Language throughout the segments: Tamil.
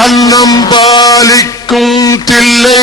அன்னம் பாலிக்கும் தில்லை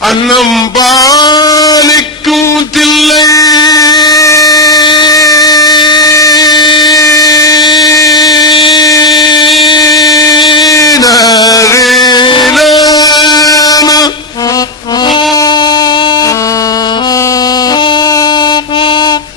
அன்னம் பாலிக்கும் தில்லை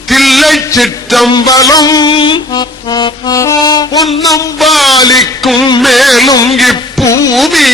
தில்லை சிற்றம்பலம் பொன்னம் பாலிக்கும் மேலும் இப்பூமி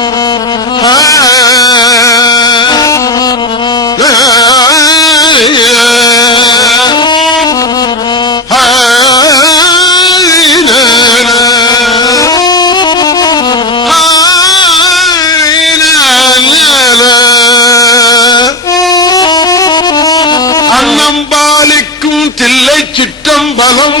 அன்னம்பாலிக்கும் தில்லை சிற்றம்பலம்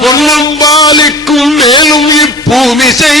பொன்னம்பாலிக்கும் மேலும் இப்பூமிசை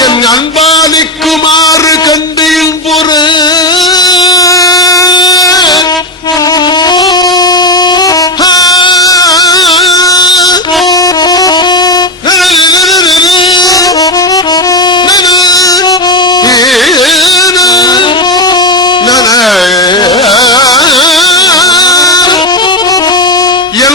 என் அன்பாலிக்குமாறு கண்டேன் பொறு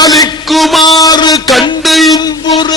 அன்பாலிக்குமாறு கண்டு இன்புற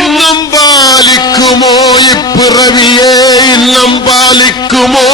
இன்னம் பாலிக்குமோ இப்பிறவியே இன்னம் பாலிக்குமோ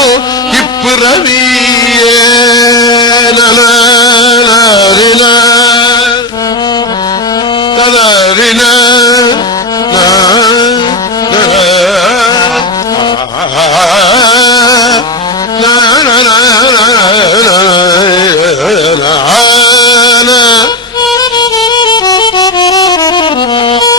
இப்பிறவியே நலரின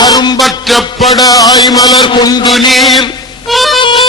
அரும்பற்றப்பட ஆய்மலர் கொண்டு நீர்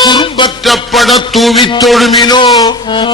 குறும்பற்றப்பட தூவித் தொழுமினோ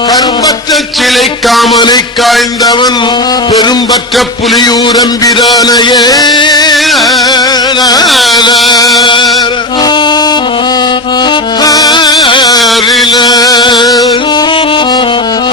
கரும்பற்ற சிலை காமனை காய்ந்தவன் பெரும்பற்ற புலியூரம்பிரானையே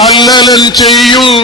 அல்லலன் செய்யும்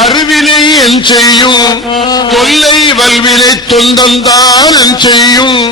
அறிவினை என் செய்யும் தொல்லை வல்வினை தொந்தந்தான் என் செய்யும்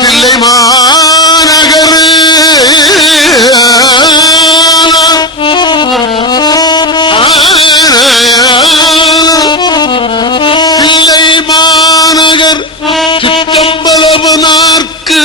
தில்லை மாநகர் தில்லை மாநகர் சிற்றம்பலவனார்க்கு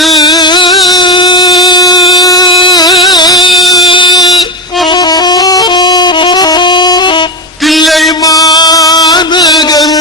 தில்லை மாநகர்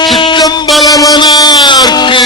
சிற்றம்பலவனார்க்கு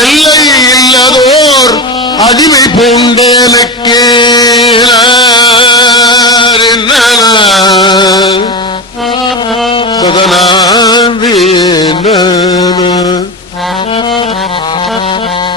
எல்லை இல்லதோர் அடிமை பூண்டேனுக்கே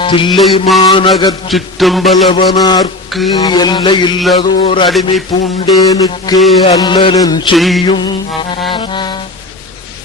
தில்லை மாநகர் சிற்றம்பலவனார்க்கு எல்லை இல்லதோர் அடிமை பூண்டேனுக்கே அல்லலன் செய்யும்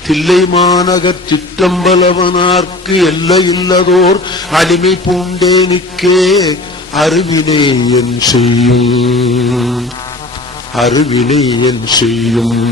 தில்லை மாநகர் சிற்றம்பலவனார்க்கு எல்லை இல்லதோர் அடிமை பூண்டேனுக்கே அருவினை என் செய்யும் அருவினை என் செய்யும்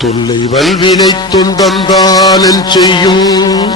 தொல்லை வல்வினை தொந்தந்தான் என் செய்யும்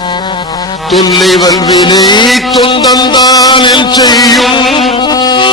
தொல்லை வல்வினை தொந்தந்தான் என் செய்யும்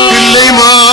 தில்லை மாநகர்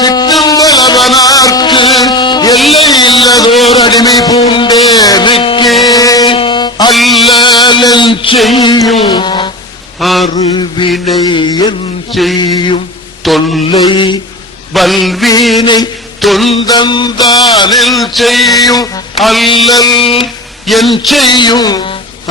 சிற்றம்பலவனார்க்கு எல்லை இல்லதோர் அடிமை பூண்டேனுக்கே அல்லலன் செய்யும் அருவினை என் செய்யும் தொல்லை வல்வினை தொந்தந்தானில் செய்யும் அல்லல் என் செய்யும்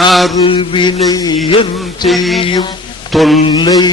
அருவினை என் செய்யும் தொல்லை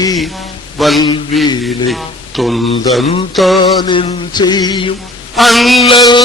வல்வினை தொந்தந்தானில் செய்யும் அல்லல்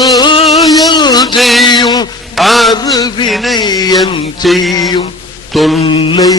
செய்யும் அருவினை என் செய்யும் தொல்லை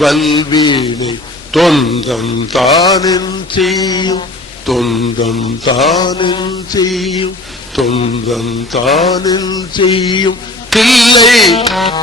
வல்வினை தொந்தம் தானின் செய்யும் தொந்தம் தானில் செய்யும் தொந்தம் தானில் செய்யும் தில்லை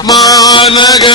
மாநக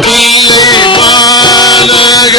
தில்லை மாநக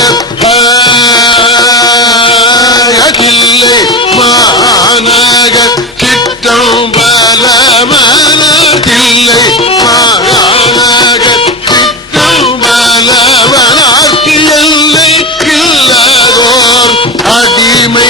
தில்லை மாநக சித்தம் பலமன தில்லை மாநக சித்தம் பலவனாக்கி எல்லை இல்லதோர் அடிமை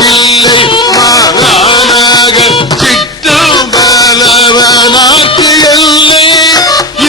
தில்லை மாநக சித்தம் பலவனாக்கி எல்லை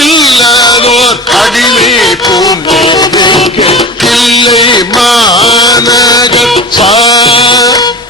இல்லதோர் அடிமை பூண்டேனுக்கு தில்லை மாநக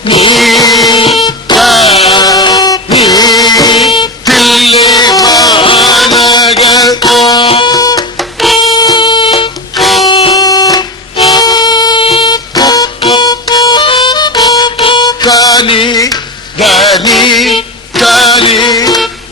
நீ தில்லை மாநக கனி கனி கனி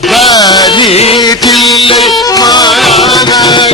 கனி தில்லை மாநக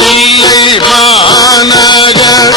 தில்லை மாநகர்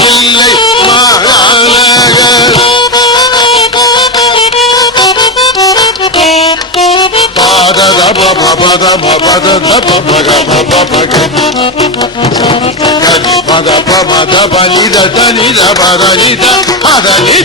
தில்லை மாநகர்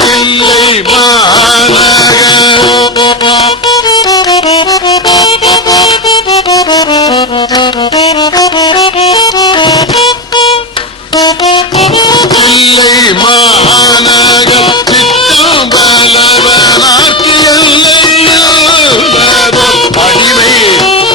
தில்லை மாநகர் தில்லை மாநகர் சித்தம் பலவனாக்கி எல்லை அடிமை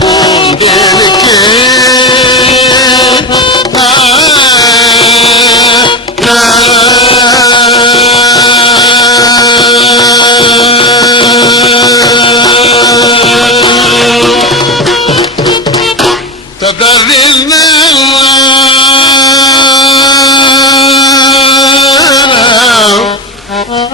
பூண்டேனுக்கு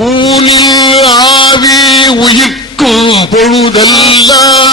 ஊனில் ஆவி உயிர்க்கும் பொழுதெல்லாம்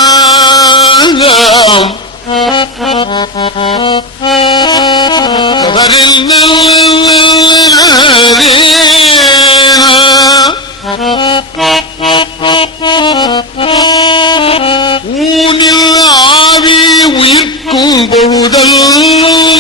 ஊனில் ஆவி உயிர்க்கும் பொழுதெல்லாம்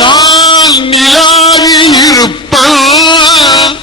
நான் நிலாவி இருப்பேன்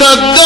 தத்த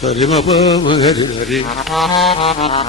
சரி மப மகரி ஹரி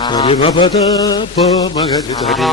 சரி மபத ப மகரி ஹரி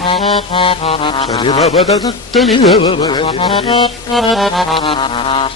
சரி மபத தனி மகரி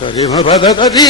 சரி மபத தனி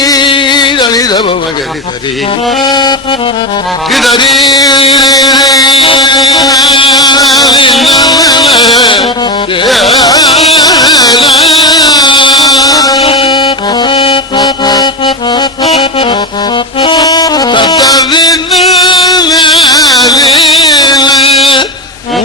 தனி மகரி ஹரி கிதரி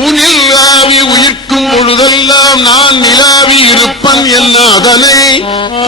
ஊனில் ஆவி உயிர்க்கும் பொழுதெல்லாம் நான் நிலாவி இருப்பன் என்ன அதனை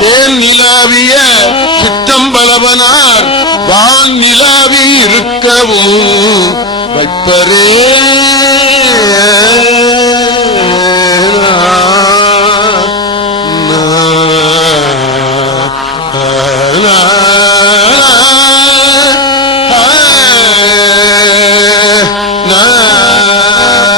தேன் நிலாவிய சிற்றம்பலவனார் வான் நிலாவி இருக்கவும் வைப்பரே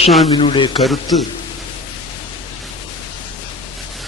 சுவாமியினுடைய கருத்து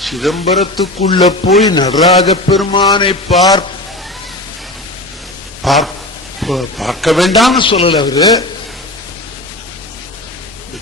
சிதம்பரத்துக்குள்ள போய் நடராஜ பெருமானை பார்க்க வேண்டாம்னு சொல்லல அவரு.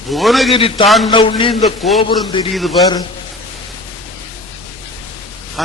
புவனகிரி தாண்ட உடனே இந்த கோபுரம் தெரியுது பாரு,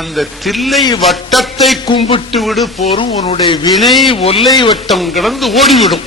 அந்த தில்லை வட்டத்தை கும்பிட்டு விடு போரும் உன்னுடைய வினை ஒல்லை வட்டம் கடந்து ஓடிவிடும்.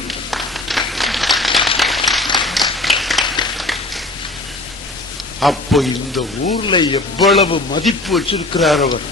அப்போ இந்த ஊர்ல எவ்வளவு மதிப்பு வச்சிருக்கிறார் அவர்.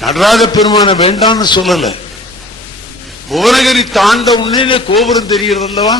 நடராஜ பெருமான வேண்டான்னு சொல்லல, புவனகிரி தாண்ட உடனே கோபுரம் தெரிகிறது அல்லவா,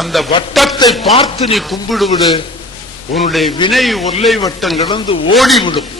அந்த வட்டத்தை பார்த்து நீ கும்பிடு விடு, உன்னுடைய வினை ஒல்லை வட்டம் கடந்து ஓடிவிடும்.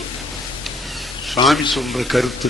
சுவாமி சொல்ற கருத்து.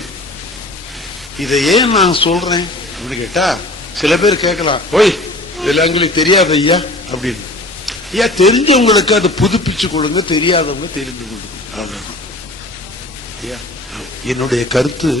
இதை ஏன் நான் சொல்றேன் அப்படின்னு கேட்டா, சில பேர் கேட்கலாம், ஓய் இதெல்லாம் எங்களுக்கு தெரியாது ஐயா அப்படின்னு. ஐயா தெரிஞ்சவங்களுக்கு அதை புதுப்பிச்சு கொடுங்க, தெரியாதவங்க தெரிந்து கொடுங்க, அவ்வளவுதான். என்னுடைய கருத்து,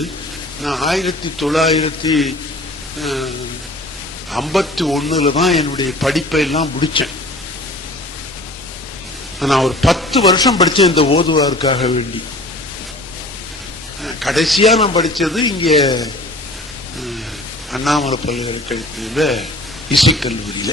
நான் 1951 தான் என்னுடைய படிப்பை எல்லாம் முடிச்சேன். நான் ஒரு 10 வருஷம் படிச்சேன் இந்த ஓதுவாருக்காக வேண்டி. கடைசியா நான் படிச்சது இங்க அண்ணாமலை பல்கலைக்கழகத்தில் இசைக்கல்லூரியில.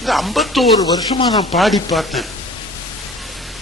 இந்த 51 வருஷமா நான் பாடி பார்த்தேன்.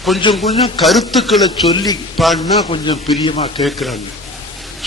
கொஞ்சம் கொஞ்சம் கருத்துக்களை சொல்லி பாடினா கொஞ்சம் பிரியமா கேட்கிறாங்க.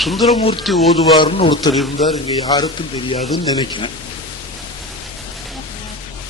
சுந்தரமூர்த்தி ஓதுவார்னு ஒருத்தர் இருந்தார், இங்க யாருக்கும் தெரியாதுன்னு நினைக்கிறேன்.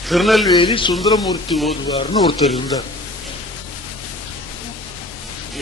திருநெல்வேலி சுந்தரமூர்த்தி ஓதுவார்னு ஒருத்தர் இருந்தார்,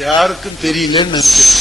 யாருக்கும் தெரியலன்னு நினைக்கிறேன்.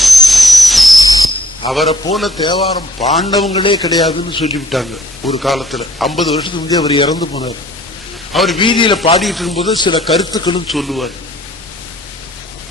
அவரை போல தேவாரம் பாண்டவங்களே கிடையாதுன்னு சொல்லிவிட்டாங்க ஒரு காலத்துல. 50 வருஷத்துக்கு முந்தைய அவர் இறந்து போனார். அவர் வீதியில பாடிட்டு இருக்கும்போது சில கருத்துக்களும் சொல்லுவார்.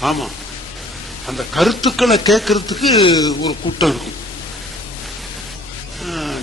ஆமா, அந்த கருத்துக்களை கேட்கறதுக்கு ஒரு கூட்டம் இருக்கும்.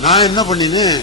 நான் என்ன பண்ணினேன்,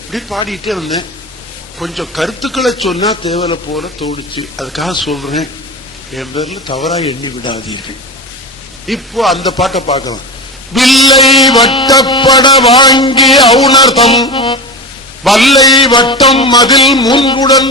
இப்படி பாடிட்டே இருந்தேன். கொஞ்சம் கருத்துக்களை சொன்னா தேவலை போல தோணுச்சு, அதுக்காக சொல்றேன். என் பேர்ல தவறா எண்ணி விடாதீர்கள். இப்போ அந்த பாட்டை பார்க்கலாம். வில்லை வட்டப்பட வாங்கி அவுணர்தம் வல்லை வட்டம் மதில் மூன்றுடன்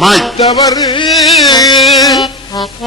மாய்த்தவர்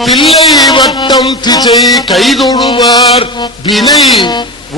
தில்லை வட்டம் திசை கைதொழுவார் வினை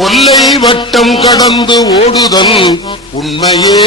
ஒல்லை வட்டம் கடந்து ஓடுதல் உண்மையே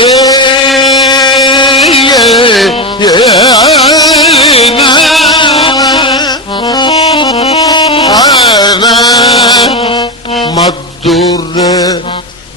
மதுர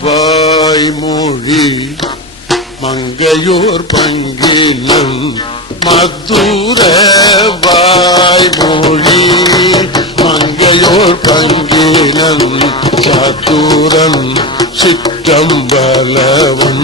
வாய்மொழி மங்கையோர் பங்கினன் மதுர வாய்மொழி மங்கையோர் பங்கினன் சதுரன் சிற்றம்பலவன்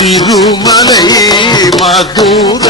திருமலை மதுர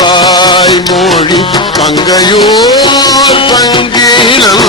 வாய்மொழி மங்கையோர் பங்கினன்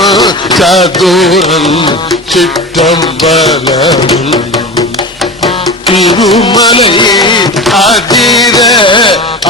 சதுரன் சிற்றம்பலவன் திருமலை அதிர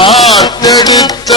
ஆத்தெடுத்த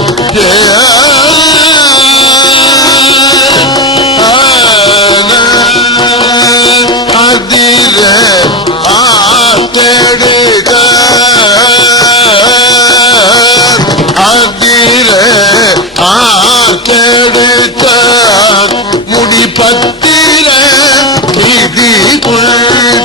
அதிர ஆத்தெடுத்த ஆத்தெடுத்த முடி பத்திர நிதி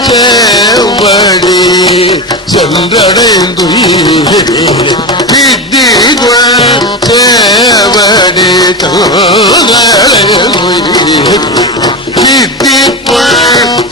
சேவடி சென்றடைந்து விதி சேவடி விதி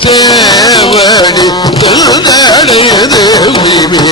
சேவடி சென்றடையது விதி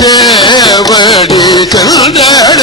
சேவடி சென்றடையது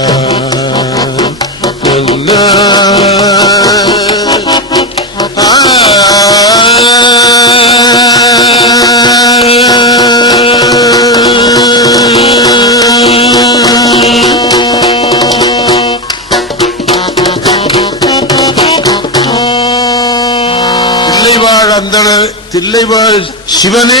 தில்லைவாழ் சிவனே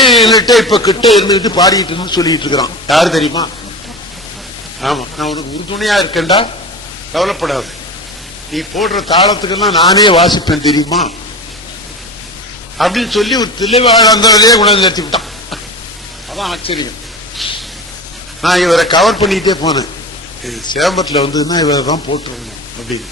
இப்ப கிட்ட இருந்துட்டு பாடிட்டு சொல்லிட்டு இருக்கிறான். யாரு தெரியுமா? ஆமா, நான் உனக்கு உறுதுணையா இருக்கேன்டா, கவலைப்படாது. நீ போடுற தாளத்துக்கெல்லாம் நானே வாசிப்பேன் தெரியுமா அப்படின்னு சொல்லி ஒரு தில்லைவாழ் அந்தலையே கொண்டாந்து நிறுத்தி விட்டான். அதான் ஆச்சரியம். நான் இவரை கவர் பண்ணிட்டே போனேன். சேம்பத்துல வந்ததுன்னா இவரை தான் போட்டுருணும் அப்படின்னு.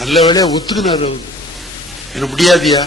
நல்ல வேலையா ஒத்துக்குனாரு. என்ன முடியாதியா,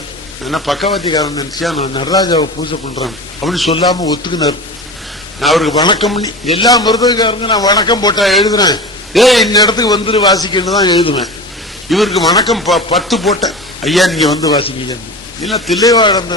என்ன பக்கவாத்திக்காரன் நினைச்சியா நான் நடராஜாவை பூஜை பண்றேன் அப்படின்னு சொல்லாம ஒத்துக்குனாரு. நான் அவருக்கு வணக்கம் பண்ணி எல்லா மிருதகாரங்க நான் வணக்கம் போட்டா எழுதுறேன், இந்த இடத்துக்கு வந்துட்டு வாசிக்கணும் தான் எழுதுவேன். இவருக்கு வணக்கம் 10 போட்டேன். ஐயா நீங்க வந்து வாசிக்க இல்ல தில்லைவாழந்த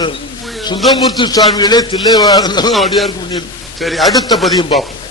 சுந்தரமூர்த்தி சுவாமிகளே தில்லைவாழந்தான் அடியாருக்கு முடியும். சரி, அடுத்த பதியம் பார்ப்போம்.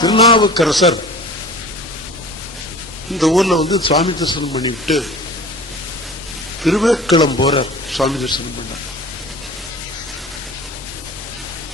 திருநாவுக்கரசர் இந்த ஊர்ல வந்து சுவாமி தரிசனம் பண்ணிவிட்டு திருவேட்களம் போறார். சுவாமி தரிசனம் பண்ண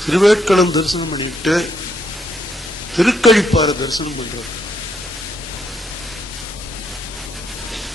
திருவேட்களம் தரிசனம் பண்ணிட்டு திருக்கழிப்பாறை தரிசனம் பண்றார்.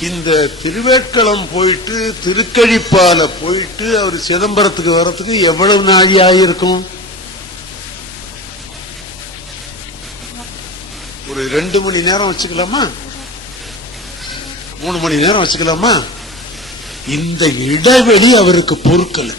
இந்த திருவேட்களம் போயிட்டு திருக்கழிப்பால போயிட்டு அவர் சிதம்பரத்துக்கு வர்றதுக்கு எவ்வளவு நாழி ஆகியிருக்கும்? ஒரு 2 மணி நேரம் வச்சுக்கலாமா, 3 மணி நேரம் வச்சுக்கலாமா? இந்த இடைவெளி அவருக்கு பொறுக்கல.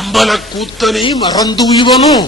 அம்பலக்கூத்தனை மறந்து உய்வனும்,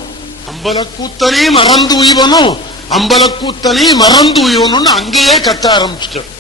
அம்பலக்கூத்தனை மறந்து உய்வனும், அம்பலக்கூத்தனை மறந்து உய்வனும் அங்கேயே கத்த ஆரம்பிச்சிட்டார்.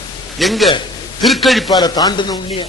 எங்க? திருக்கழிப்பாறை தாண்டின உண்மையா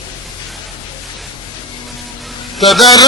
ததர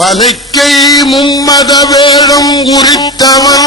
பலைக்கை மும்மத வேடம் குறித்தவன்.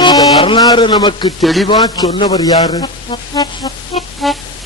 இந்த வரலாறு நமக்கு தெளிவா சொன்னவர் யாரு?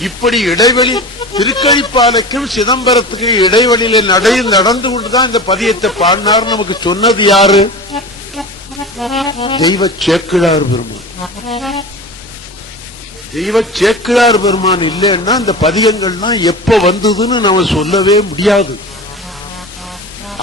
இப்படி இடைவெளி திருக்கழிப்பாலைக்கும் சிதம்பரத்துக்கு இடைவெளியில நடந்து கொண்டுதான் இந்த பதியத்தை பாடினார். நமக்கு சொன்னது யாரு? தெய்வ சேக்கிழார் பெருமாள். தெய்வ சேக்கிழார் பெருமான் இல்லைன்னா இந்த பதிகங்கள்லாம் எப்ப வந்ததுன்னு நம்ம சொல்லவே முடியாது.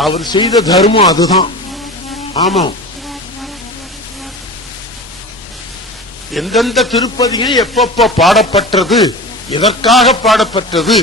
அவர் செய்த தர்மம் அதுதான். ஆமா, எந்தெந்த திருப்பதிகம் எப்பப்ப பாடப்பட்டது, எதற்காக பாடப்பட்டது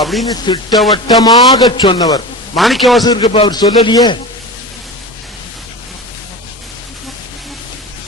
அப்படின்னு திட்டவட்டமாக சொன்னவர். மாணிக்கவாசகருக்கு அவர் சொல்லலையே.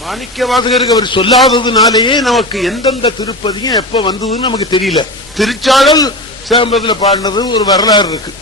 மாணிக்கவாசகருக்கு அவர் சொல்லாததுனாலேயே நமக்கு எந்தெந்த திருப்பதியும் எப்ப வந்ததுன்னு நமக்கு தெரியல. திருச்சாடல் சேம்பத்தில் பாடினது ஒரு வரலாறு இருக்கு.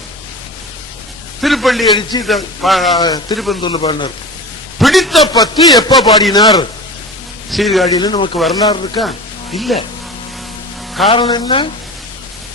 திருப்பள்ளி அடிச்சு திருப்பந்தூர்ல பாடினார். பிடித்த பத்து எப்ப பாடினார் சீர்காழியில நமக்கு வரலாறு இருக்கா? இல்ல. காரணம் என்ன?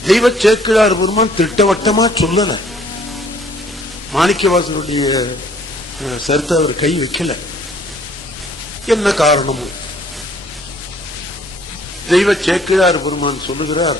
தெய்வ சேக்கிழார் பெருமான் திட்டவட்டமா சொல்லல. மாணிக்கவாசகருடைய சரித்திர அவர் கை வைக்கல. என்ன காரணம்? தெய்வ சேக்கிழார் பெருமான் சொல்லுகிறார்,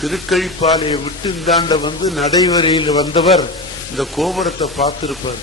திருக்கழிப்பாலையை விட்டு இந்தாண்ட வந்து நடைவரையில் வந்தவர் இந்த கோபுரத்தை பார்த்திருப்பார்.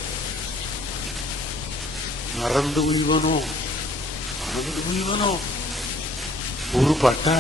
மறந்து உய்வனோ மறந்து உய்வனோ. ஒரு பாட்டா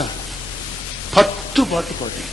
10 பாட்டு பாடி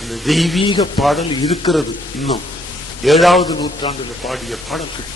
அந்த தெய்வீக பாடல் இருக்கிறது. இன்னும் 7வது நூற்றாண்டுல பாடிய பாடல்கள்.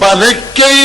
பலக்கை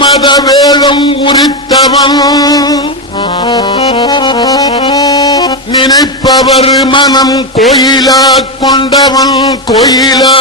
மத வேதம் உரித்தவன் நினைப்பவர் மனம் கோயிலா கொண்டவன் கோயிலா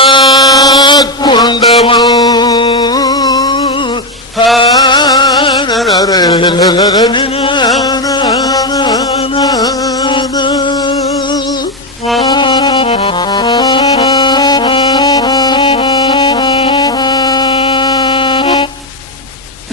கொண்டவன்.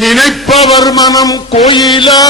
நினைப்பவர் மனம் கோயிலா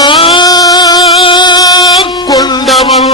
கொண்டவன்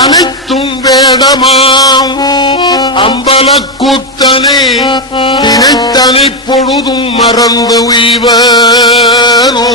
அனைத்தும் வேடமாம் அம்பலக்கூத்தனை தினைத்தனை பொழுதும் மறந்து உய்வனோ.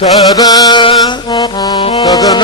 தத ததன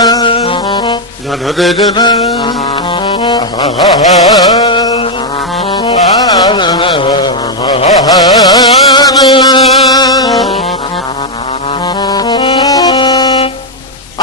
நனதன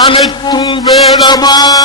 அனைத்தும் வேடமாம்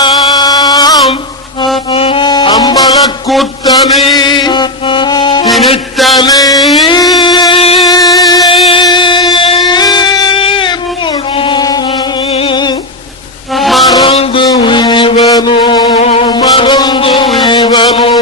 அம்பலக்கூத்தனை திணித்தனை மறந்து உய்வனோ மறந்து உய்வனோ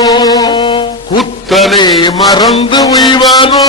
குத்தனை மறந்து உய்வனோ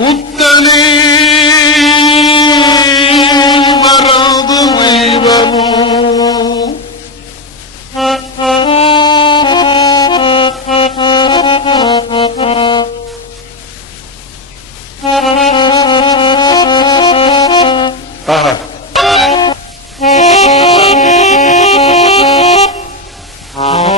குத்தனை மறந்து உய்வனோ.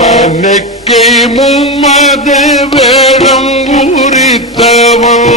பனைக்கை மும்மத வேடம் உரித்தவன்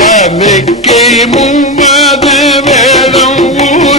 பனைக்கை மும்மத வேடம்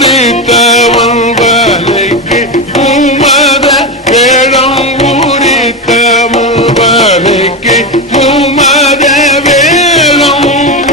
உரித்தவன் பனைக்கை மும்மத வேடம் உரித்தவன் பனைக்கை மும்மத வேடம்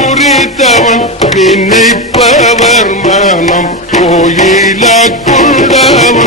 உரித்தவன் நினைப்பவர் மனம் கோயில கொண்டவன்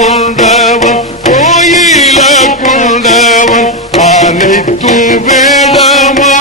கொண்டவன் கோயில கொண்டவன் அனைத்தும் வேதமா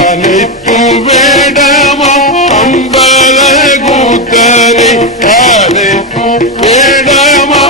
அனைத்தும் வேடமா அம்பல கூத்தனை அனைத்தும் வேடமா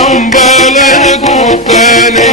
அம்பல கூத்தனை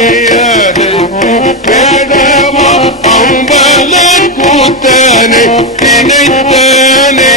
வேடமா அம்பல கூத்தனை நினைத்தனை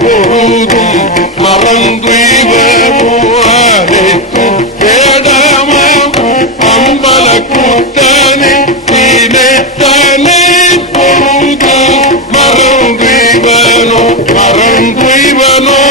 பொழுதும் மறந்துவனோ அனைத்தும் வேடமா அம்பல கூத்தனை நினைத்தனை பொழுதும் மறந்துவனோ மறந்துவனோ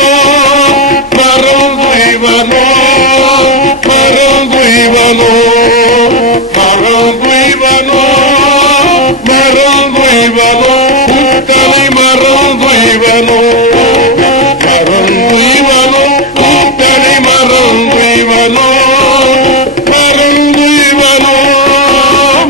மறந்துவனோ மறந்துவனோ மறந்துவனோ மறந்துவனோ கூத்தனை மறந்துவனோ மறந்துவனோ கூத்தனை மறந்துவனோ மறந்துவனோ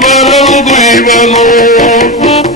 மறந்துவனோ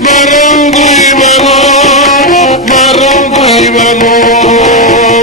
மறந்துவனோ மறந்துவனோ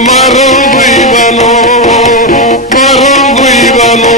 மறந்துவனோ மறந்துவனோ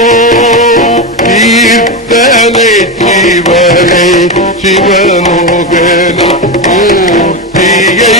கீர்த்தனை சிவனை சிவனோகன மூர்த்தியை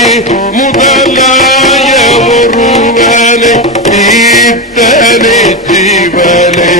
முதலாய ஒருவனை கீர்த்தனை சிவனை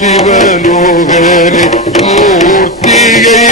சிவனோகனை மூர்த்தியை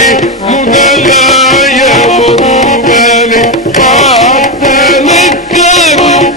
முதலாய ஒருவனை பார்த்தனுக்கு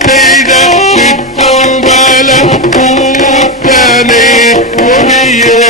செய்த சித்தம்பல கூத்தனை ஒளியே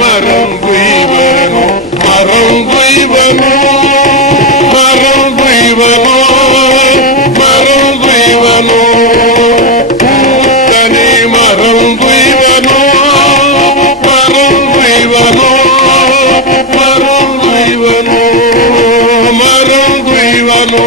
மறந்துவனோ மறந்துவனோ மறந்துவனோ மறந்துவனோ கூத்தனை மறந்துவனோ மறந்துவனோ மறந்துவனோ மறந்துவனோ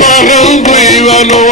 மறந்துவனோ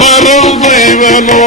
மறந்துவனோ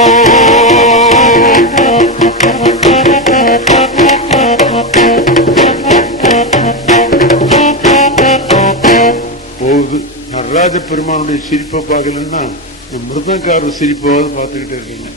போகுது. நடராஜ பெருமானுடைய சிரிப்பை பார்க்கலன்னா மிருதங்காரர் சிரிப்பாவது பார்த்துக்கிட்டே இருக்கீங்க.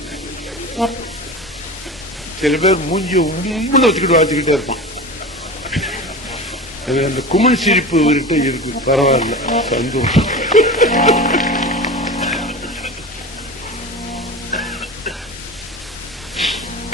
சில பேர் மூஞ்சிய உண்மையில வச்சுக்கிட்டு வாச்சுக்கிட்டே இருப்பான். அந்த குமிழ் சிரிப்பு இவர்கிட்ட இருக்கு, பரவாயில்ல, சந்தோஷம்.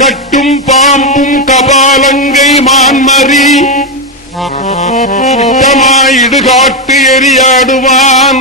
கட்டும் பாம்பும் கபாலங்கை மான்மறி இடுகாட்டு எரியாடுவான்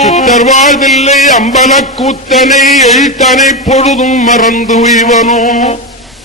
சித்தர் வாழ்வில்லை அம்பல கூத்தனை எழுத்தனை பொழுதும் மறந்து உய்வனோ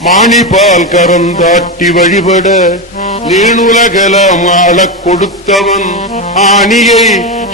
மாணிபால் கரந்தாட்டி வழிபட நீணுலகலாம் ஆளக் கொடுத்தவன் ஆணியை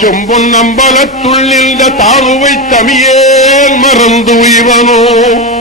செம்பொன் அம்பலத்துள் நின்ற தாழ்வை தமியேல் மறந்து உய்வனோ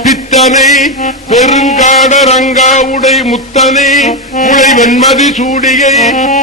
பித்தனை பெருங்காடரங்காவுடை முத்தனை முளை வெண்மதி சூடியை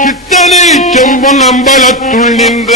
சித்தனை செம்பொன் அம்பலத்துள் நின்ற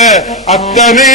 அத்தனை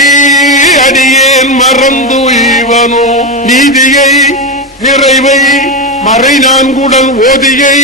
அடியேன் மறந்து உய்வனோ நீதியை நிறைவை மறை நான்குடன் ஓதியை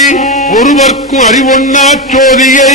ஒருவர்க்கும் அறிவொன்னா சோதியை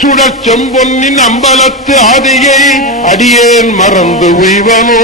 சுடச் செம்பொன்னின் அம்பலத்து ஆதியை அடியேன் மறந்து உய்வனோ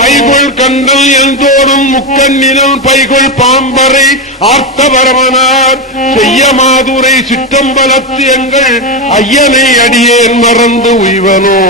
பைகொள் கண்டல் எந்தோறும் முக்கண்ணினல் பைகொள் பாம்பரை ஆர்த்தபரமனார் செய்ய மாதுரை சிற்றம்பலத்து எங்கள் ஐயனை அடியேன் மறந்து உய்வனோ.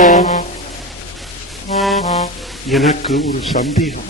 எனக்கு ஒரு சந்தேகம்.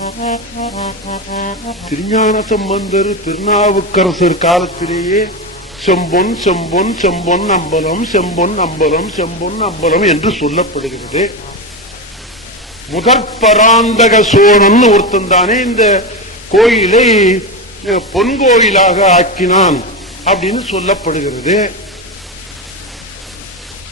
திருஞான சம்பந்தர் திருநாவுக்கரசர் காலத்திலேயே செம்பொன் செம்பொன் செம்பொன் அம்பலம் செம்பொன் அம்பலம் செம்பொன் அம்பலம் என்று சொல்லப்படுகிறது. முதற்பராந்தக சோழன் ஒருத்தன் தானே இந்த கோயிலை பொன் கோயிலாக ஆக்கினான் அப்படின்னு சொல்லப்படுகிறது.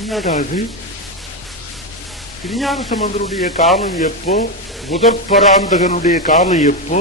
என்னடா அது? திருஞான சம்பந்தருடைய காலம் எப்போ, முதற்பராந்தகனுடைய காலம் எப்போ?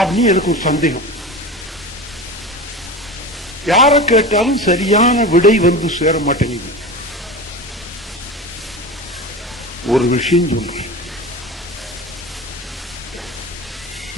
அப்படின்னு எனக்கு ஒரு சந்தேகம். யார கேட்டாலும் சரியான விடை வந்து சேர மாட்டேங்குது. ஒரு விஷயம் சொல்றேன்.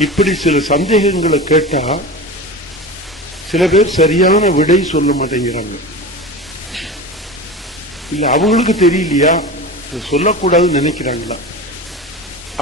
இப்படி சில சந்தேகங்களை கேட்டா சில பேர் சரியான விடை சொல்ல மாட்டேங்கிறாங்க. இல்ல அவங்களுக்கு தெரியலையா, சொல்லக்கூடாதுன்னு நினைக்கிறாங்களா,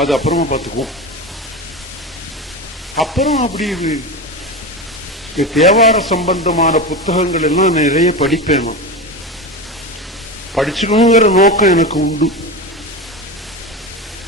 அது அப்புறமா பார்த்துக்குவோம். அப்புறம் அப்படி தேவார சம்பந்தமான புத்தகங்கள் எல்லாம் நிறைய படிப்பேன். படிச்சுக்கணுங்கிற நோக்கம் எனக்கு உண்டு.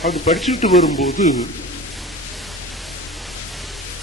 அது படிச்சுட்டு வரும்போது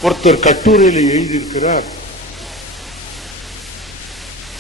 ஒருத்தர் கட்டுரையில எழுதியிருக்கிறார்,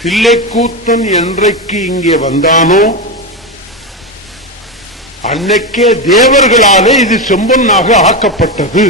தில்லைக்கூத்தன் என்றைக்கு இங்கே வந்தானோ அன்னைக்கே தேவர்களாலே இது செம்பொன்னாக ஆக்கப்பட்டது.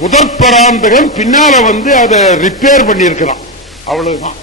முதற் பராந்தகன் பின்னால வந்து அதை ரிப்பேர் பண்ணியிருக்கிறான், அவ்வளவுதான்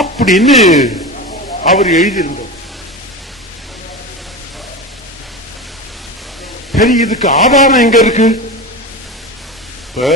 அப்படின்னு அவர் எழுதியிருந்தார். சரி, இதுக்கு ஆதாரம் எங்க இருக்கு? இப்ப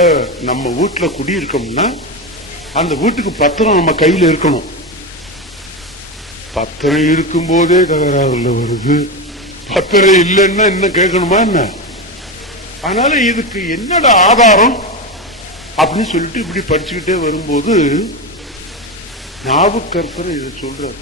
நம்ம வீட்டுல குடியிருக்கோம்னா அந்த வீட்டுக்கு பத்திரம் நம்ம கையில இருக்கணும். பத்திரம் இருக்கும் போதே தகராறுல வருது, பத்திரம் இல்லைன்னா இன்னும் கேட்கணுமா என்ன? அதனால இதுக்கு என்னடா ஆதாரம் அப்படின்னு சொல்லிட்டு இப்படி படிச்சுக்கிட்டே வரும்போது நாவுக்கரசர் இதை சொல்றார்.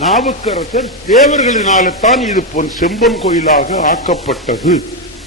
நாவுக்கரசர் தேவர்களினால்தான் இது செம்பொன் கோயிலாக ஆக்கப்பட்டது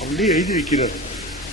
அப்படி எழுதி வைக்கிறார்.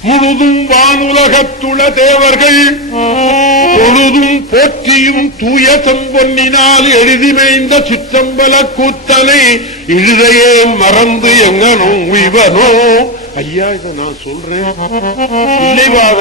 முழுதும் வானுலகத்துள்ள தேவர்கள் பொழுதும் போற்றியும் தூய செம்பொன்னினால் எழுதி மேய்ந்த சிற்றம்பல கூத்தனை இழுதையே மறந்து எங்கனோ உய்வனோ. ஐயா, இதை நான் சொல்றேன், இல்லைவாத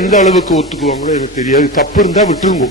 எந்த அளவுக்கு ஒத்துக்குவாங்களோ எனக்கு தெரியாது. தப்பு இருந்தா விட்டுருங்க.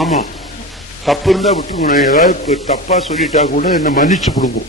ஆமா, தப்பு இருந்தா விட்டுருங்க. ஏதாவது தப்பா சொல்லிட்டா கூட என்ன மன்னிச்சு கொடுங்க.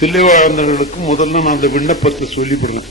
தில்லைவாழ்ந்தவர்களுக்கு முதல்ல நான் அந்த விண்ணப்பத்தை சொல்லிவிடுறேன்.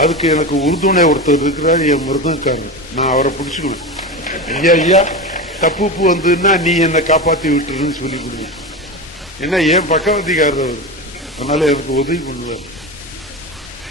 அதுக்கு எனக்கு உறுதுணை ஒருத்தர் இருக்கிறார், என் மிருதக்காரர். நான் அவரை பிடிச்சுக்கணும். ஐயா ஐயா, தப்பு வந்ததுன்னா நீ என்னை காப்பாத்தி விட்டுருன்னு சொல்லி கொடுங்க. ஏன்னா என் பக்கவதிகாரர் அவர், அதனால எனக்கு உதவி பண்ணுவார்.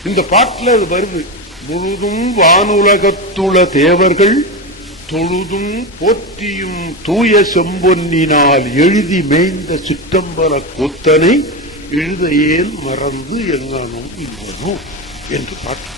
இந்த பாட்டுல அது வருது, முழுதும் வானுலகத்துள்ள தேவர்கள் தொழுதும் போற்றியும் தூய செம்பொன்னினால் எழுதி மேய்ந்த சிற்றம்பல கூத்தனை எழுதையேல் மறந்து எங்கனும் இல்லனோ என்று பாட்டு.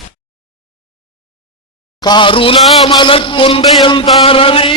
காருலா மலர் கொந்தையந்தாரனை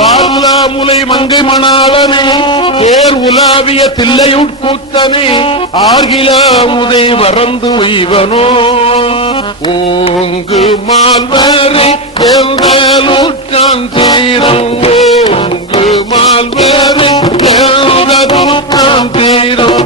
வாருலா முலை மங்கை மணாளனை பேர் உலாவிய தில்லையுட்கூத்தனை ஆகிலா முதை மறந்து உய்வனோ. ஓங்கு மால்வரை எந்தூற்றான் தீரம், ஓங்கு மால்வரை எந்தூற்றான் தீரம்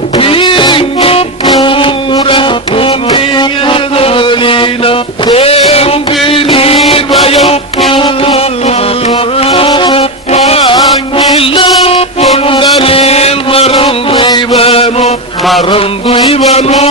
மறந்துய்வனோ மறந்துய்வனோ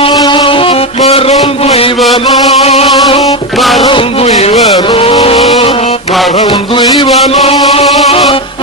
மறந்துய்வனோ மறந்துய்வனோ மறந்துய்வனோ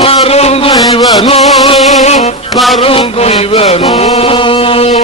மறந்துய்வனோ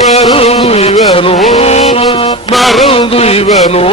மறந்துய்வனோ மறந்துய்வனோ.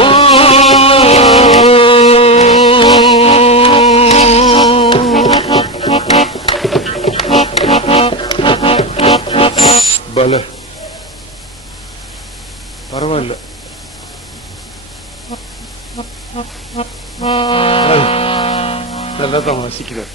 பல பரவாயில்ல, நல்லாதான் வாசிக்கிறார்.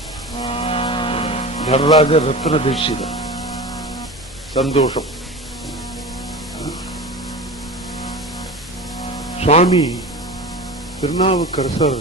நடராஜ ரத்ன தீட்சிதர், சந்தோஷம். சுவாமி திருநாவுக்கரசர்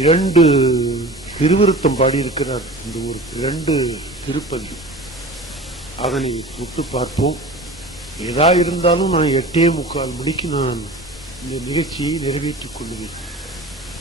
2 திருவிருத்தம் பாடியிருக்கிறார். இந்த ஒரு 2 திருப்பதி, அதனை விட்டு பார்ப்போம். ஏதா இருந்தாலும் நான் 8:45 மணிக்கு நான் இந்த நிகழ்ச்சியை நிறைவேற்றிக் கொள்வேன்.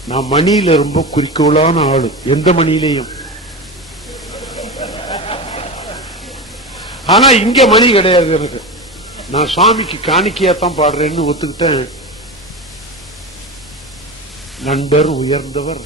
நான் மணியில ரொம்ப குறிக்கோளான ஆளு, எந்த மணியிலையும். ஆனா இங்க மணி கிடையாது எனக்கு. நான் சுவாமிக்கு காணிக்கையாத்தான் பாடுறேன்னு ஒத்துக்கிட்டேன். நண்பர் உயர்ந்தவர்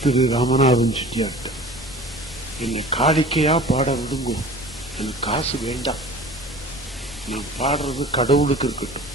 திரு ராமநாதன் செட்டியார்ட்ட என்னை காணிக்கையா பாட விடுங்கோ, எனக்கு காசு வேண்டாம், நான் பாடுறது கடவுளுக்கு இருக்கட்டும்,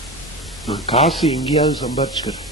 நான் காசு எங்கேயாவது சம்பாதிச்சுக்கிறேன்.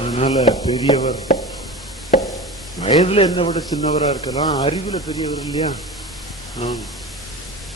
அதனால பெரியவர் வயதுல என்னை விட சின்னவரா இருக்கலாம், அறிவுல பெரியவர் இல்லையா?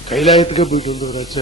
கைலாயத்துக்கே போயிட்டு வந்தவராச்ச.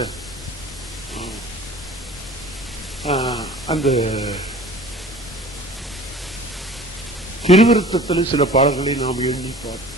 அந்த திருவிருத்தத்தில் சில பாடல்களை நாம் எண்ணி பார்த்தோம்.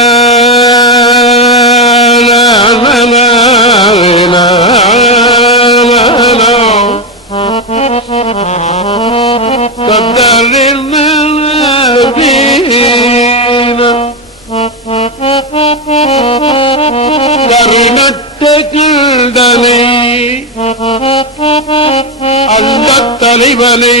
அந்த தலைவனை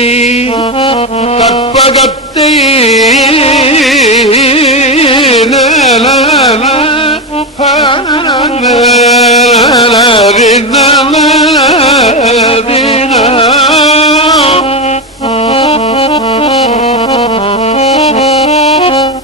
கற்பகத்தை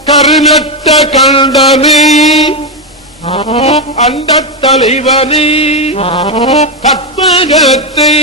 கருநட்ட கண்டனை அந்த தலைவனை கற்பகத்தை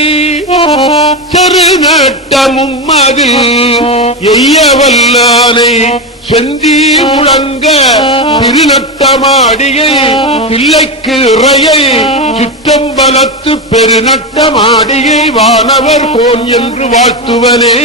செருநட்டமும் அது எய்யவல்லானை செந்தி முழங்க திருநட்டமாடியை பிள்ளைக்கு இறையை சிற்றம்பலத்து பெருநட்டமாடியை வானவர் கோன் என்று வாழ்த்துவனே.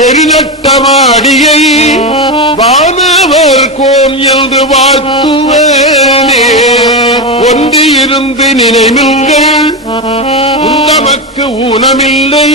பெருநட்டமாடியை வானவர் கோன் என்று வாழ்த்துவேனே. ஒன்று இருந்து நினைமில்கள் உந்தமக்கு ஊனமில்லை,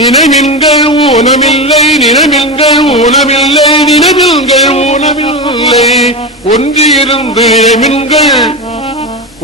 நினைமின்கள் ஊனமில்லை, நினைமின்கள் ஊனமில்லை, நினைமின்கள் ஊனமில்லை. ஒன்று இருந்து நினைமின்கள்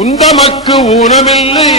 உந்தமக்கு ஊனமில்லை,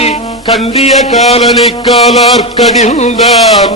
கண்டிய காலனை காலார்கடிந்தார்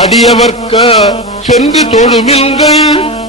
அடியவர்க்க சென்று தொழுமில்கள்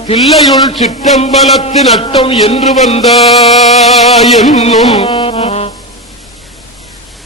பிள்ளையுள் சிற்றம்பலத்தின் அட்டம் என்று வந்தாயும்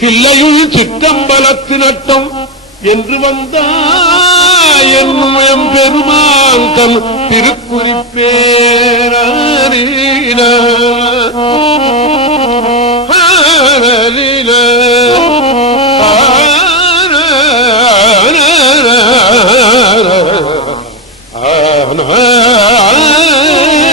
பிள்ளையுள் சிற்றம்பலத்தின் அட்டம் என்று வந்தாயும் எம்பெருமான் தம் திருக்குறிப்பேர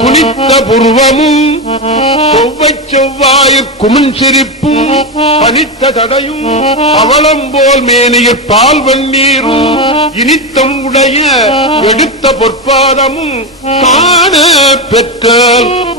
குனித்த புருவமும் செவ்வை செவ்வாய் குமிழ் சிரிப்பும் பனித்த தடையும் அவளம்போல் மேனியில் பால் வெந்நீரும் இனித்தம் உடைய எடுத்த பொற்பாதமும் காண பெற்ற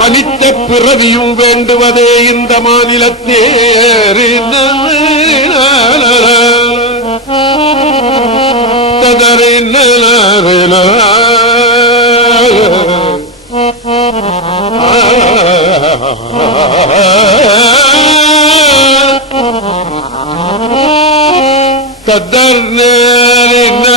மனித்த பிறவியும் வேண்டுவதே இந்த மாநிலத்தே.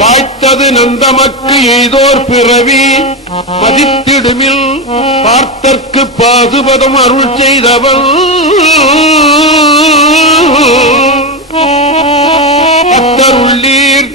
வாய்த்தது நந்தமக்கு எய்தோர் பிறவி மதித்திடுமில் பார்த்தற்கு பாதுபதம் அருள் செய்தவள் பத்தருள்ளீர்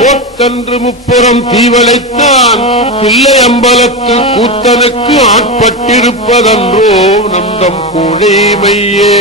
போக்கன்று முப்புறம் தீவளைத்தான் பிள்ளை அம்பலத்து கூத்தனுக்கு ஆட்பட்டிருப்பதன்றோ நந்தம் கூடைமையே.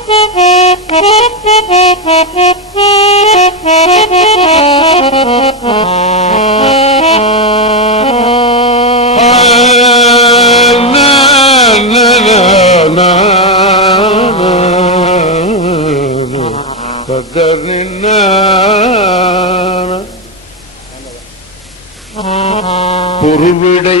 பொருவிடை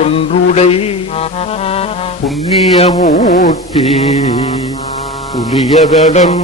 ஒன்றுடை புண்ணியமூர்த்தி புலியதடன்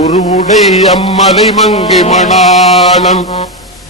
உருவுடை அம்மலை மங்கை மணாளன்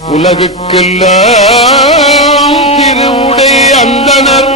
உலகுக்கெல்லாம் திருவுடை அந்தனர்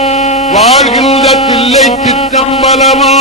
வாழ்கின்ற தில்லை சிற்றம்பலமா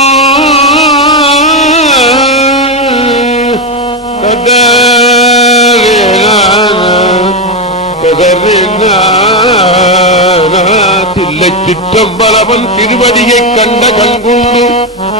தில்லை சிற்றம்பலவன் திருவடியைக் கண்ட கண்கொண்டு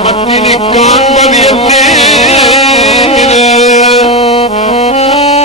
மத்தினை காண்பது என்றே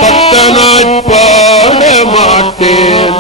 பத்தனாய் பாட மாட்டேன்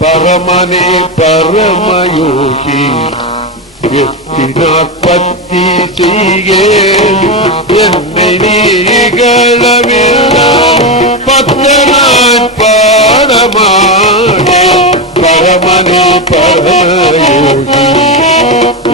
பரமனே பரமயோகி எத்தினாற்பத்தி செய்கேன் என்னை நீகளவில்லை பத்தனாய் பாட மாட்டேன் பரமனே பரமயோகி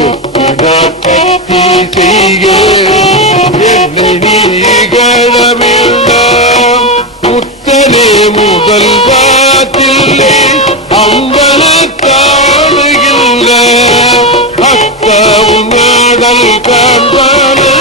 எத்தினாற்பத்தி செய்கேன் என்னை நீகளவில்லை முத்தனே முதல்வாத்தில்லை அம்பலத்தாடுகின்ற அத்தவும் நாடல் காண்பானே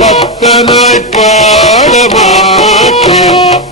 பத்தனாய் பாடமாட்டே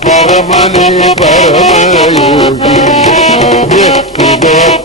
பரமனே பரமயோகி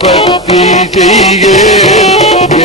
பத்தி செய்க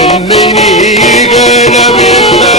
என்னை நீகளவில்லை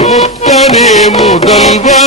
முத்தனே முதல்வா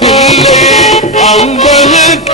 பிள்ளை அம்பலத்தாடுகின்ற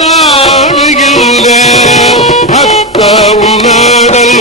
அத்தவும் நாடல்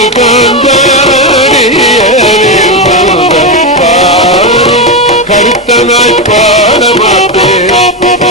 கருத்தனாய் பாடமாட்டேன்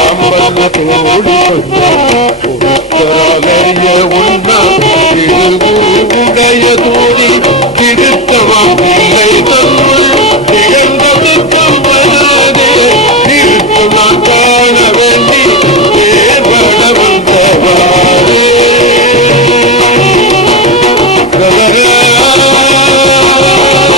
அம்பலத்தோடு உடைய தோழி கிடுத்தமாம் இல்லை தன்னுள் திகழ்ந்தது தம்பனாதே நிறுத்து நான் காண வேண்டி ஏற்பட வந்தவாரே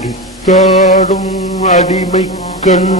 மடித்தாடும் அடிமைக்கண்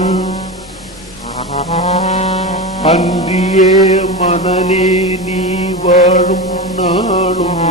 அன்றியே மனநே நீ வாழும் நாளும்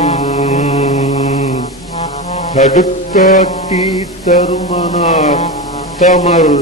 தடுத்தாட்டி தருமனார் தமர்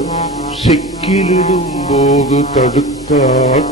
சிக்கிலிடும் போது தடுத்தாட்கொள்வார்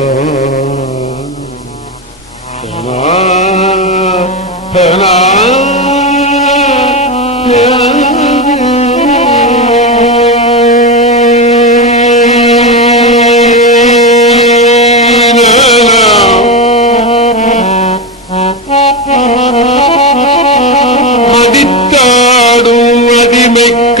மதித்தாடும் அடிமைக்க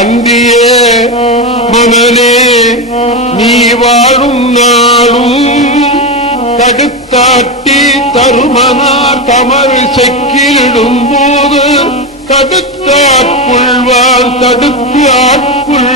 அந்தியே மனலே நீ வாழும் நாளும் தடுத்தாட்டி தருமனார் தமறு செக்கிலிடும் போது தடுத்தாட்கொள்வார் தடுத்து ஆட்கொள்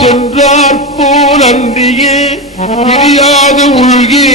சென்றார் போல் அன்றியே பிரியாது உள்கி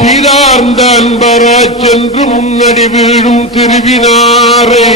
சீரார்ந்த அன்பரா சென்று முன்னடி வீழும் திருவினாரை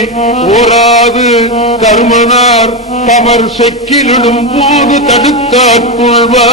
ஓராது கர்மனார் தமர் செக்கிலிடும் போது தடுத்தாட்கொள்வார்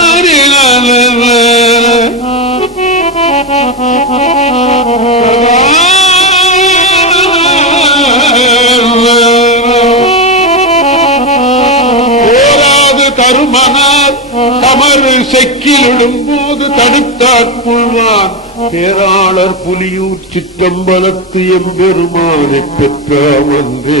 கருமனார் கமர் செக்கிலிடும் போது தடுத்தாட்கொள்வான் பேராளர் புலியூர் சிற்றம்பலத்து எம்பெருமானை பெற்ற வந்து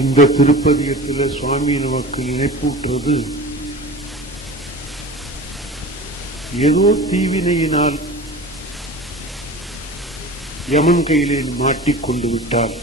இந்த திருப்பதிகத்தில் சுவாமி நமக்கு நினைப்பூட்டுறது ஏதோ தீவினையினால் யமன் கையிலே மாட்டிக்கொண்டு விட்டால்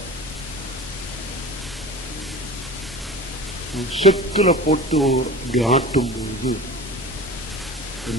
செத்துல போட்டு அப்படி ஆட்டும் போது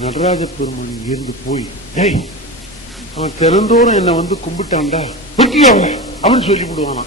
நடராஜ பெருமான் இருந்து போய் அவன் திறந்தோறும் என்ன வந்து கும்பிட்டான்டா அவன் சொல்லிவிடுவானா.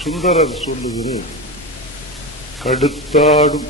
சுந்தரர் சொல்லுகிறேன், கடுத்தாடும்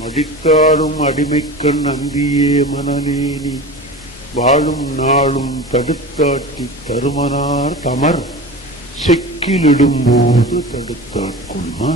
மதித்தாடும் அடிமைக்கண் அந்தியே மனநேனி வாழும் நாளும் தடுத்தாட்டி தருமனார் தமர் செக்கிலிடும்போது தடுத்தாட்கொள்மா.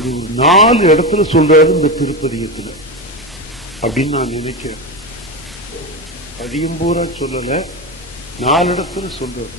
ஒரு 4 இடத்துல சொல்றாரு இந்த திருப்பதியத்துல அப்படின்னு நான் நினைக்கிறேன். அதிகம் பூரா சொல்லல, 4 இடத்துல சொல்றாரு.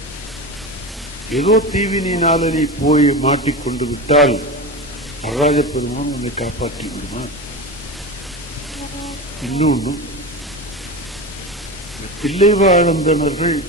ஏதோ தீவினினால நீ போய் மாட்டிக்கொண்டு விட்டால் நடராஜ பெருமான் உன்னை காப்பாற்றி விடுவான். இன்னொன்னு, பிள்ளை வாழ்ந்தனர்கள்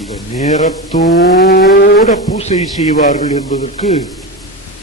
இந்த நேரத்தோட பூசை செய்வார்கள் என்பதற்கு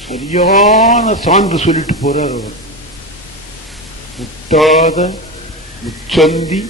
சரியான சான்று சொல்லிட்டு போறார் அவர். முட்டாத முச்சந்தி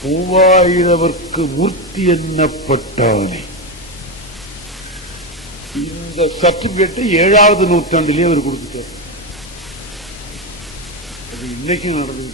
மூவாயிரவர்க்கு மூர்த்தி எண்ணப்பட்டானே. இந்த சர்டிபிகேட்டை 7வது நூற்றாண்டிலே அவர் கொடுத்துட்டார். அது இன்னைக்கும் நடந்து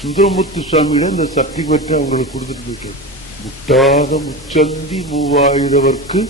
சுந்தரமூர்த்தி சுவாமியில இந்த சர்டிபிகேட்டை அவங்களுக்கு கொடுத்துட்டு போயிட்டார். முட்டாத முச்சந்தி மூவாயிரவர்க்கு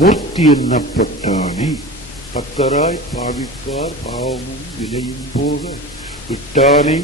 மூர்த்தி எண்ணப்பட்டானே. பத்தராய் பாவிப்பார் பாவமும் விலையும் போக விட்டானை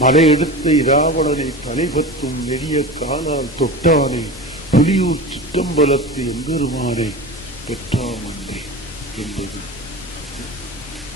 மலையெடுத்த இராவணனை தலைபத்தும் நெடிய காலால் தொட்டானை புலியூர் சிற்றம்பலத்து எம்பெருமானை பெற்றாமன்றே என்பது.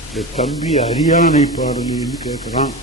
இந்த தம்பி அரியானை பாடலின்னு கேட்கிறான்.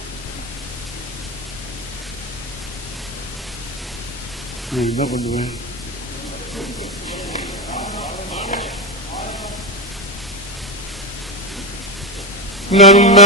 நான் என்ன பண்ணுவேன்? நல்ல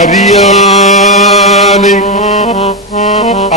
அரியானை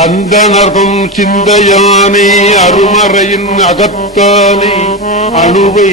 அந்தணர்தம் சிந்தையானை அருமறையின் அகத்தானை அணுவை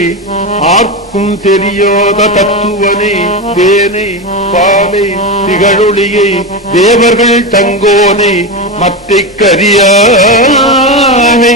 ஆர்க்கும் தெரியாத தத்துவனை தேனை பாலை திகழொளியை தேவர்கள் தங்கோனை மத்தை கரியானை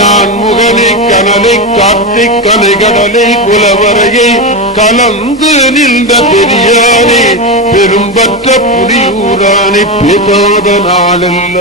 நான் முகனை கனலை காற்றை கலைகடலை குலவரையை கலந்து நின்ற பெரியானை பெரும்பற்ற புலியூரானை பேசாத நாளல்ல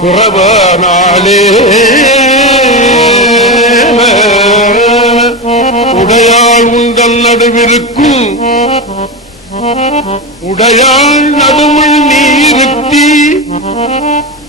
புறவ நாளே உடையாள் உங்கள் நடுவிருக்கும் உடையாள் நடுவுள் நீருத்தி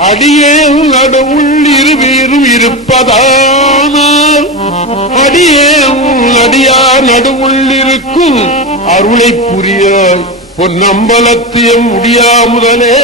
அடியே நடுவுள் இருவீரும் இருப்பதானால் அடியே அடியார் நடுவுள் இருக்கும் அருளை புரியாய் பொன்னம்பலத்திய முடியா முதலே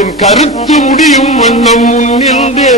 என் கருத்து முடியும் வண்ணம் முன்னின்றே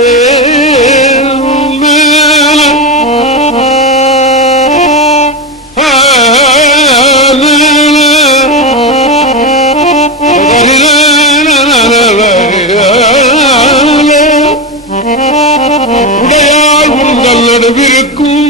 உடையாள் உங்கள் நடுவிருக்கும்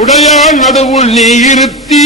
உடையாள் நடுவுள் நீ இருத்தி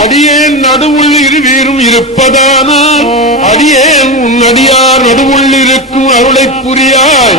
அடியேன் நடுவுள் இருவீரும் இருப்பதானால் அடியேன் உன் அடியார் நடுவுள் இருக்கும் அருளை புரியாய்.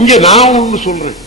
இங்க நான் ஒண்ணு சொல்றேன்,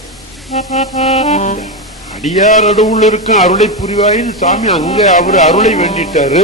அடியார் நடுவுள் இருக்கும் அருளை புரிவாயின்னு சாமி அங்க அவரு அருளை வேண்டிட்டாரு.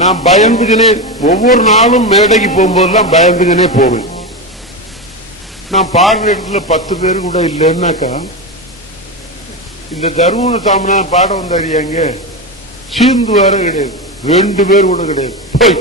நான் பயந்துகினே ஒவ்வொரு நாளும் மேடைக்கு போகும்போதெல்லாம் பயந்துகினே போவேன். நான் பாடுற இடத்துல 10 பேரு கூட இல்லைன்னாக்கா இந்த தருமபுரி சாமினா பாட வந்தாரியாங்க சீந்து வேற கிடையாது, 2 பேர் கூட கிடையாது போய்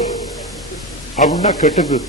அப்படின்னா கெட்ட பேர்.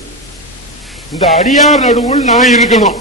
இந்த அடியார் நடுவுள் நான் இருக்கணும்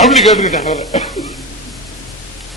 அப்படி கேட்டுக்கிட்டாங்க.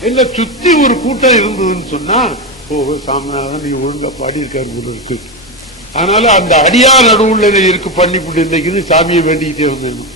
என்ன சுத்தி ஒரு கூட்டம் இருந்ததுன்னு சொன்னா ஓ சாமிநாதன் நீ ஒழுங்கா பாடியிருக்காரு போல இருக்கு. அதனால அந்த அடியார் நடுவுள்ள இருக்கு பண்ணிவிட்டு இருந்தீங்கன்னு சாமியை வேண்டிக்கிட்டே வந்தேன்.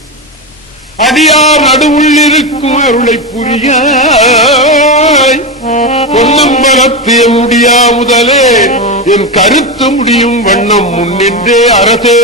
அடியார் நடுவுள் இருக்கும் அருளை புரியாய் பொன்னம்பலத்திய முடியா முதலே என் கருத்து முடியும் வண்ணம் முன்னின்றே அரசே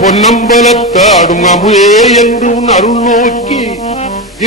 பொன்னம்பலத்தாடும் அமுதே என்று உன் அருள் நோக்கி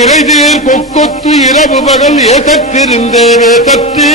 இறைதேர் கொக்கொத்து இரவு பகல் ஏகத்திருந்தேனே சற்று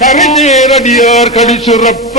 கரைதேரடியார் கடிசுரப்ப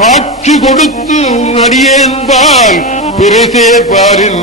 காட்சி கொடுத்து உன் அடியேன்பால் பிறசே பாரில்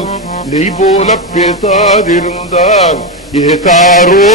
நெய் போல பேசாதிருந்தால் ஏகாரோ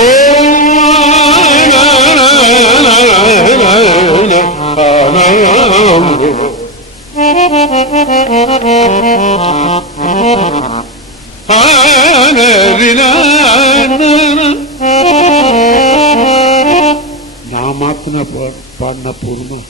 நான் மாத்தின பாடின போதுமா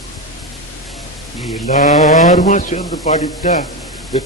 நீ எல்லாருமா சேர்ந்து பாடிட்டா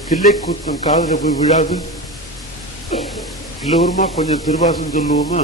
தில்லை கூத்தம் காதல போய் விழாது. எல்லோருமா கொஞ்சம் திருவாசம் சொல்லுவோமா?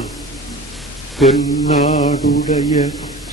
தென்னாடுடைய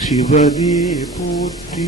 சிவனே போற்றி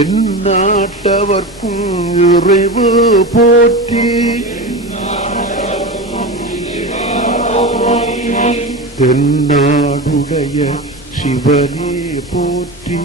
என் நாட்டவர்க்கும் இறைவு போற்றி தென்னாடுடைய சிவனே போற்றி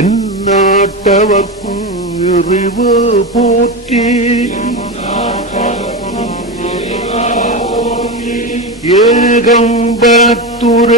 என் நாட்டவர்க்கும் இறைவு போற்றி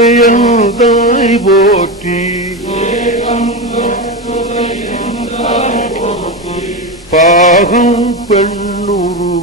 ஏகம்பத்துரையாய் போற்றி பாகம் பெண்ணுருவானாய்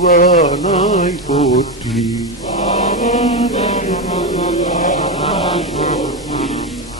போற்றி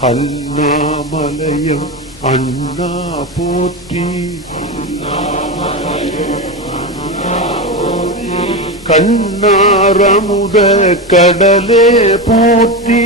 அண்ணாமலைய மதியம் அண்ணா போற்றி, கண்ணாரமுத கடலே போற்றி,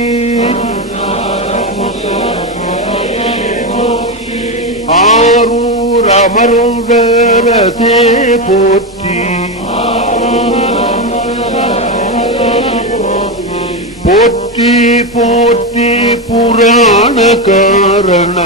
ஆரூர் அமர்ந்தரதே போற்றி, போற்றி போற்றி புராண காரண,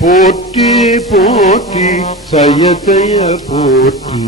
போற்றி போற்றி சயதய போற்றி,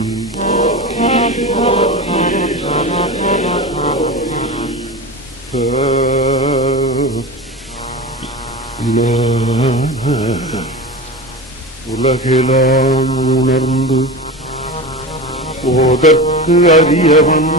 உலகெல்லாம் உணர்ந்து ஓதற்கு அறியவன்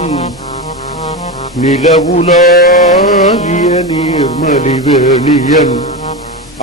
நிலவுலாகிய நீர்மலிவேலியன்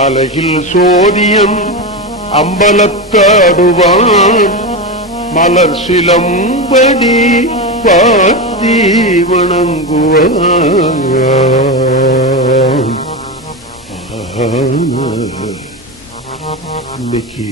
அலகில் சோதியன் அம்பலத்தாடுவான் மலர் சிலம்படி பாத்தி வணங்குவான். இன்னைக்கு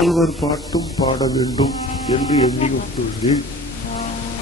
ஒருவர் பாட்டும் பாட வேண்டும் என்று எண்ணி வைத்துள்ளேன்.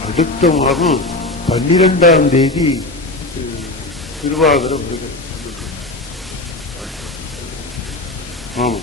அடுத்த மாதம் 12ஆம் தேதி திருவாதிரை வருகிறது. ஆமா,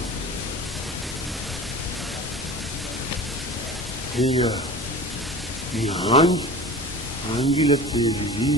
நீ ஆங்கில தேதி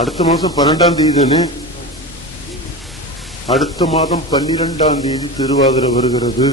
அடுத்த மாசம் 12ஆம் தேதி தானே? அடுத்த மாதம் 12ஆம் தேதி திருவாதிரை வருகிறது.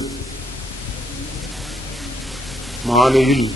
மாலையில்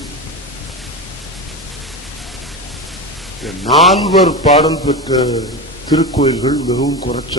4 பாடல் பெற்ற திருக்கோயில்கள் மிகவும் குறைச்ச.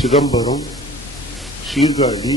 சிதம்பரம், சீர்காழி,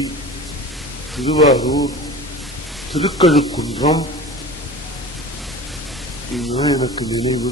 திருவாரூர், திருக்கழுக்குன்றம். இதுதான் எனக்கு நினைவு.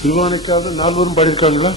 திருவானைக்காக 4 பாடியிருக்காங்களா?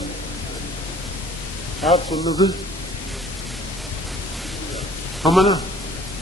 யார் சொன்னது? ஆமாண்ணா,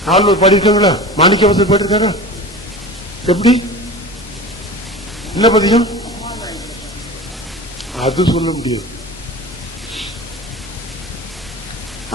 4 பாடியிருக்காங்களா? மாணிக்கவாசர் பாடியிருக்காரா? எப்படி? என்ன பதியம்? அது சொல்ல முடியாது.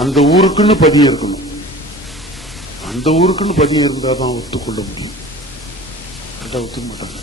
அந்த ஊருக்குன்னு பதியம் இருக்கணும். அந்த ஊருக்குன்னு பதியம் இருந்தாதான் ஒத்துக்கொள்ள முடியும். ஒத்துக்க மாட்டாங்க.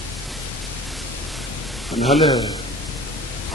அதனால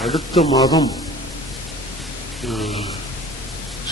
அடுத்த மாதம்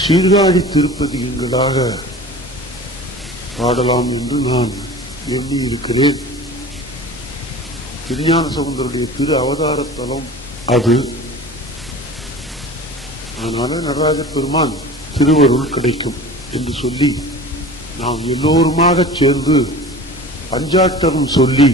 சீர்காழி திருப்பதிகங்களாக பாடலாம் என்று நான் எண்ணி இருக்கிறேன். திருஞான சம்பந்தருடைய திரு அவதார தலம் அது. அதனால நடராஜ பெருமான் திருவருள் கிடைக்கும் என்று சொல்லி நாம் எல்லோருமாக சேர்ந்து பஞ்சாட்சரம் சொல்லி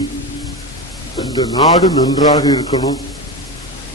இந்த நாடு நன்றாக இருக்கணும்,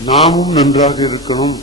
நாமும் நன்றாக இருக்கணும்.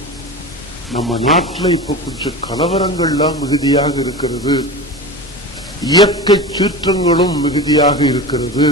நம்ம நாட்டில் இப்ப கொஞ்சம் கலவரங்கள்லாம் மிகுதியாக இருக்கிறது, இயற்கை சீற்றங்களும் மிகுதியாக இருக்கிறது.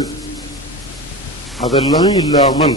அதெல்லாம் இல்லாமல்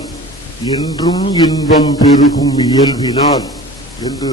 என்றும் இன்பம் பெருகும் இயல்பினால் என்று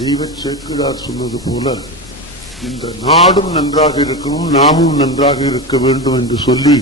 தெய்வ சேக்கிழார் சொன்னது போல இந்த நாடும் நன்றாக இருக்கணும், நாமும் நன்றாக இருக்க வேண்டும் என்று சொல்லி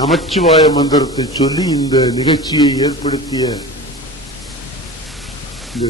நமச்சிவாய மந்திரத்தை சொல்லி இந்த நிகழ்ச்சியை ஏற்படுத்திய, இந்த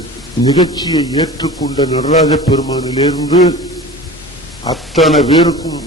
நிகழ்ச்சியை ஏற்றுக்கொண்ட நடராஜ பெருமானிலிருந்து அத்தனை பேருக்கும்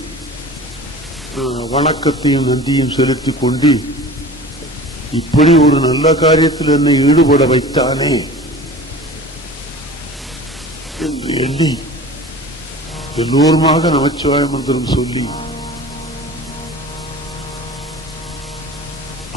வணக்கத்தையும் நன்றியும் செலுத்திக் கொண்டு, இப்படி ஒரு நல்ல காரியத்தில் என்னை ஈடுபட வைத்தானே என்று எண்ணி எல்லோருமாக நமச்சிவாய மந்திரம் சொல்லி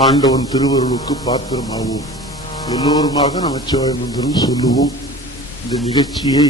ஆண்டவன் திருவருளுக்கு பாத்திரமாவோம். எல்லோருமாக நமச்சிவாய மந்திரம் சொல்லுவோம். இந்த நிகழ்ச்சியை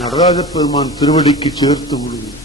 நடராஜ பெருமான் திருவடிக்கு சேர்த்து விடுவோம்.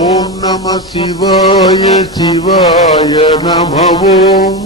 ஓம் நம சிவாய சிவாய நம. ஓம்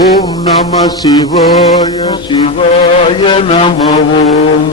ஓம் நம சிவாய சிவாய நம. ஓம்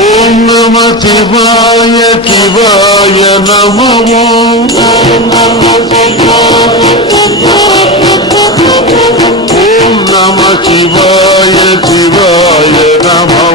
ஓம் நம சிவாய சிவாய நமோ. ஓம் நம சிவாய சிவாய நமோ. ஓம் நம சிவாய சிவாய நமோ.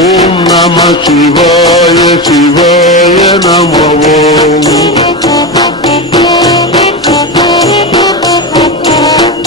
ஓம் நம சிவாய சிவாய நமோ.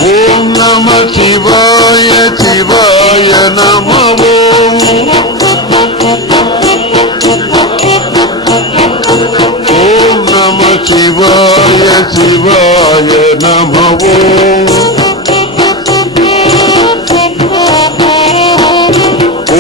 ஓம் நம சிவாய சிவாய நமோ. ஓம் நம சிவாய சிவாய நமோ.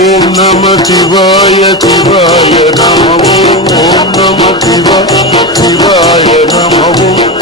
ஓம் நம சிவாய சிவாய நமோ.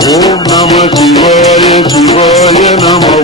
ஓம் நம சிவாய சிவாய நமோ.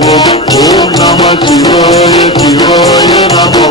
ஓம் நம சிவாய சிவாய நமோ.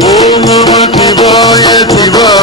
ஓம் நம சிவாய சிவாய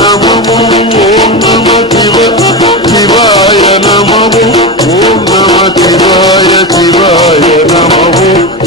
நமோ. ஓம் நம சிவாய நமோ. ஓம் நம சிவாய சிவாய நமோ.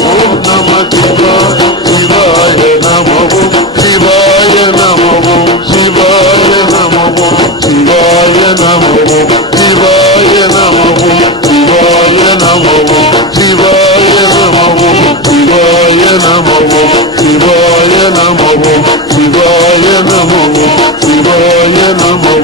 ஓம் நம சிவாய நமோ. சிவாய நமோ. சிவாய நமோ. சிவாய நமோ. சிவாய நமோ. சிவாய நமோ. சிவாய நமோ. சிவாய நமோ. சிவாய நமோ. சிவாய நமோ. சிவாய நமோ.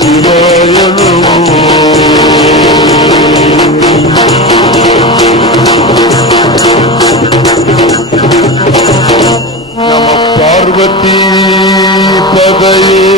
சிவாய நமோ. நம பார்வதி பதையே.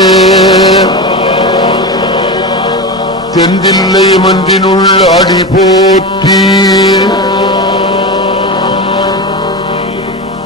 தென்தில்லை மன்றினுள் அடி போற்றி.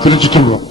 திருச்சிற்றம்பலம்.